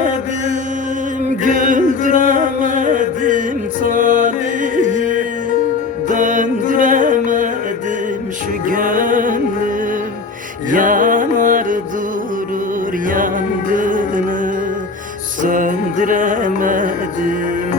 Gülmedim, güldüremedim tarihi, döndüremedim şu gönlüm. Yanar durur yangını, söndüremedim.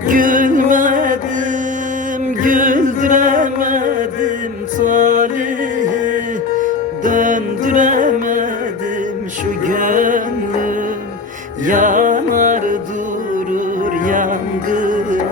Gülmedim, güldüremedim tarihi, döndüremedim şu gönlüm. Yanar durur yangını,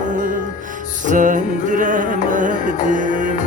söndüremedim.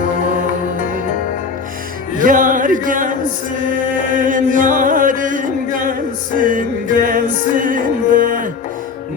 Yar gelsin, yarim gelsin, gelsin de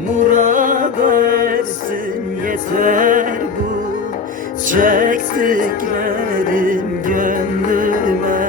murada ersin. Yeter bu çektiklerim gönlüme,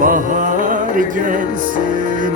bahar gelsin.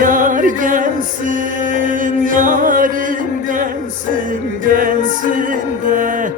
Yar gelsin, yarim gelsin, gelsin de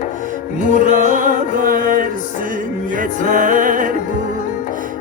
murada ersin. Yeter bu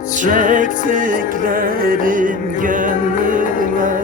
çektiklerim gönlüme,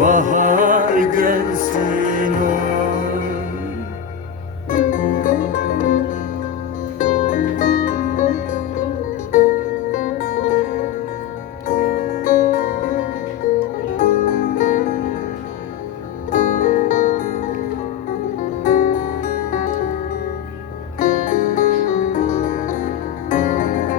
bahar gelsin.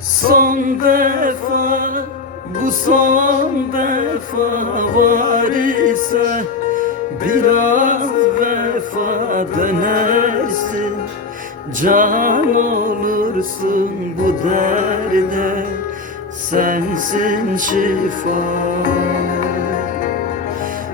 Son defa, bu son defa var ise biraz vefa dönersin. Can olursun bu derde, sensin şifa.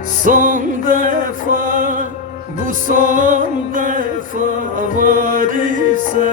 Son defa, bu son defa var ise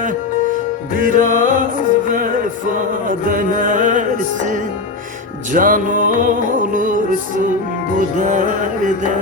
biraz vefa dönersin. Can olursun bu derde,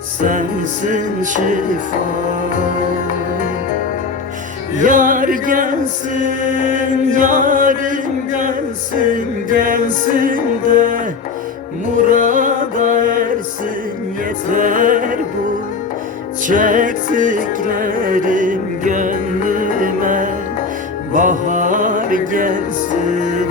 sensin şifa. Yar gelsin, yarim gelsin, gelsin de murada ersin. Yeter bu çektiklerim gönlüme, bahar gelsin.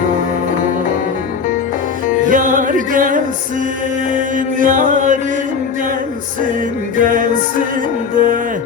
Yar gelsin, yarim gelsin, gelsin de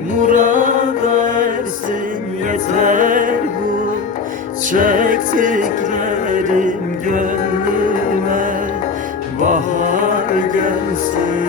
murada ersin. Yeter bu çektiklerim gönlüme, bahar gelsin.